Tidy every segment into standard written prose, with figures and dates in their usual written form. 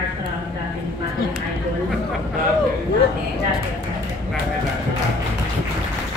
Dating mating idol. Dati.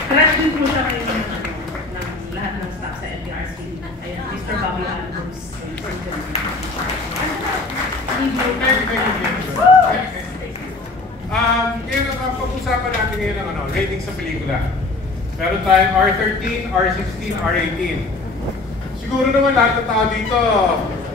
Crush din po siya kayo ng lahat ng staff sa LPRC. Ayun, Mr. Bobby Alvarez. Ngayon ang pag-usapan natin ngayon ang rating sa pelikula. Meron tayong R13, R16, R18. Siguro naman lahat ng tao dito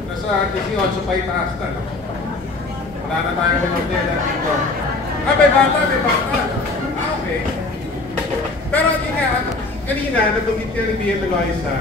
nasa 18 pa itaas na. No? Wala na tayong pinagdela dito. May bata, may bata. Okay. Pero yun nga, kanina nabanggit niya ni BM Eloisa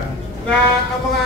na ang mga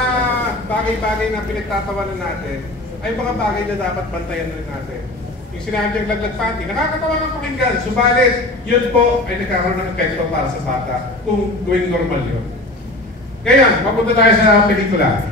bagay-bagay na pinagtatawanan natin ay mga bagay na dapat bantayan rin natin. Yung sinabi niyang laglag panty, nakakatawa ng pakinggan. Subalit, yun po ay nagkakaroon ng epekto para sa bata kung gawing normal yun. Ngayon, mapunta tayo sa pelikula.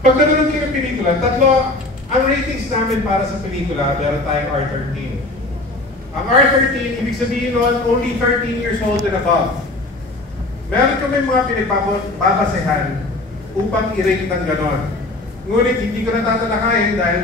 Pag nanonood kayo ng pelikula, tatlo ang ratings namin para sa pelikula, meron tayong R13. Ang R13, ibig sabihin nun, only 13 years old and above. Meron kami mga pinagbabasehan upang i-rate ng ganon. Ngunit hindi ko natatalakayin dahil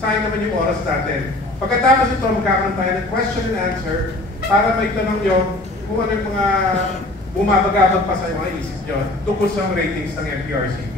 sayang naman yung oras natin. Pagkatapos ito, magkakaroon tayo ng question and answer para may tanong nyo kung ano yung mga bumabagabag pa sa mga isip nyo tungkol sa ratings ng MPRCP.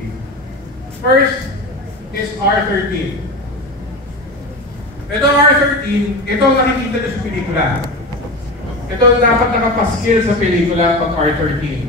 First is R13. Ito R13, ito ang nakikita nyo sa pelikula. Ito ang dapat nakapaskil sa pelikula pag R13.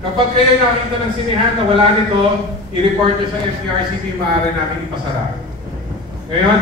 Kapag kayo nakita ng sinehan na wala nito, i-report nyo sa MPRCP, maaari namin ipasara. Ngayon,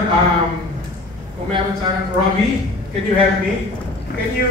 kung meron sa Robbie, can you help me? Can you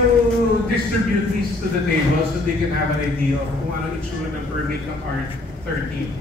distribute these to the table so they can have an idea of kung ano itsura ng permit ng R13?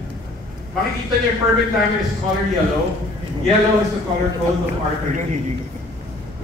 Makikita niyo yung permit namin is color yellow. Yellow is the color code of R13.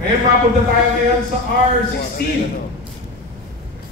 Ngayon, mapunta tayo ngayon sa R16.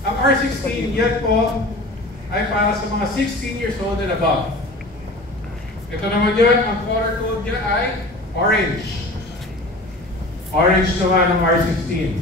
Ang R16, yan po ay para sa mga 16 years old and above. Ito naman yun, ang color code niya ay orange. Orange naman ang R16.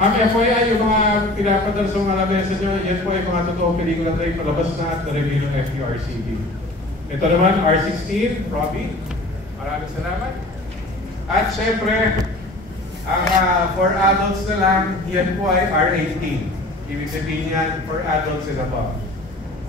Ang FYI, yung mga pinapadala sa mga lamesa nyo, yan po ay mga totoong pelikula na ipalabas na at na-review ng FPRCB. Ito naman, R16, Robbie. Maraming salamat. At syempre, ang for adults na lang, yan po ay R18. Ibig sabihin yan, for adults and above.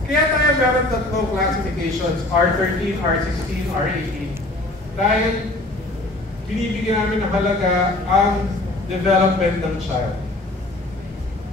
Kaya tayo meron tatlong classifications, R13, R16, R18. Dahil binibigyan namin ng halaga ang development ng child.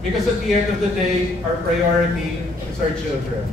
Because at the end of the day, our priority is our children.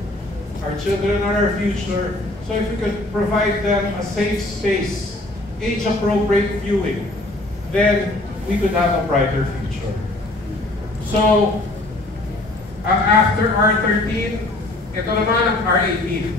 Our children are our future. So if we could provide them a safe space, age-appropriate viewing, then we could have a brighter future. So, after R13, ito naman ang R18.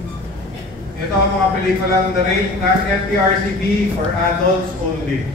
Ito ang mga pelikulang na-rate ng MPRCB for adults only.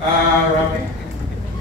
Robbie?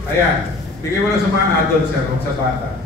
Ayan. Bigay mo na sa mga adults yan, sa bata.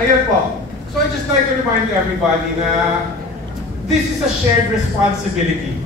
Ayan po. So I just like to remind everybody na this is a shared responsibility.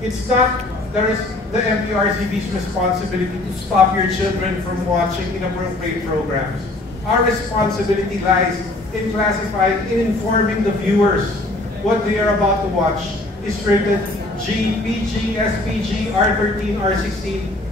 It's not the MPRCB's responsibility to stop your children from watching inappropriate programs. Our responsibility lies in classifying, in informing the viewers what they are about to watch is rated G, PG, SPG, R13, R16,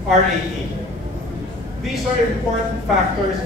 R18. These are important factors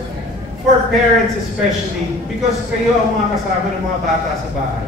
for parents especially because kayo ang mga kasama ng mga bata sa bahay.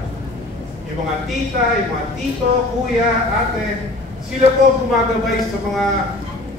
Yung mga tita, yung mga tito, kuya, ate, sila po gumagabay sa mga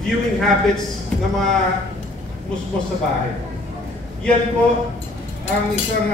viewing habits ng mga musmos sa bahay. Yan po ang isang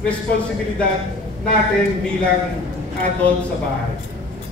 responsibilidad natin bilang adult sa bahay.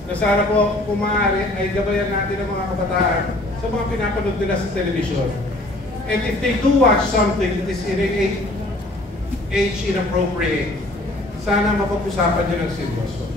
Na sana po, kung maaari, ay gabayan natin ang mga kabataan sa mga pinapanood nila sa television. And if they do watch something that is age inappropriate, sana mapag-usapan nyo ng seryoso.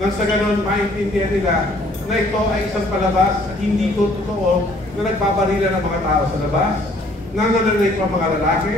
Nang sa ganun, maintindihan nila na ito ay isang palabas at hindi ito totoo na nagbabarila ng mga tao sa labas, na nananate pa mga lalaki,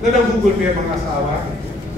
na nanggugulpi ang mga asawa,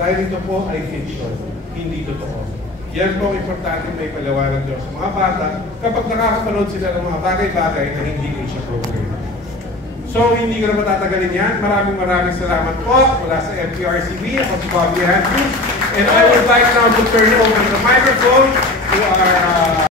dahil ito po ay fiction, hindi totoo. Yan po ang importante may palawanan Diyos sa mga bata kapag nakakapanood sila ng mga bagay-bagay na hindi age appropriate. So, hindi ko na matatagalin yan. Maraming salamat po mula sa MPRCB. Ako si Bobby Andrews. And I would like now to turn over the microphone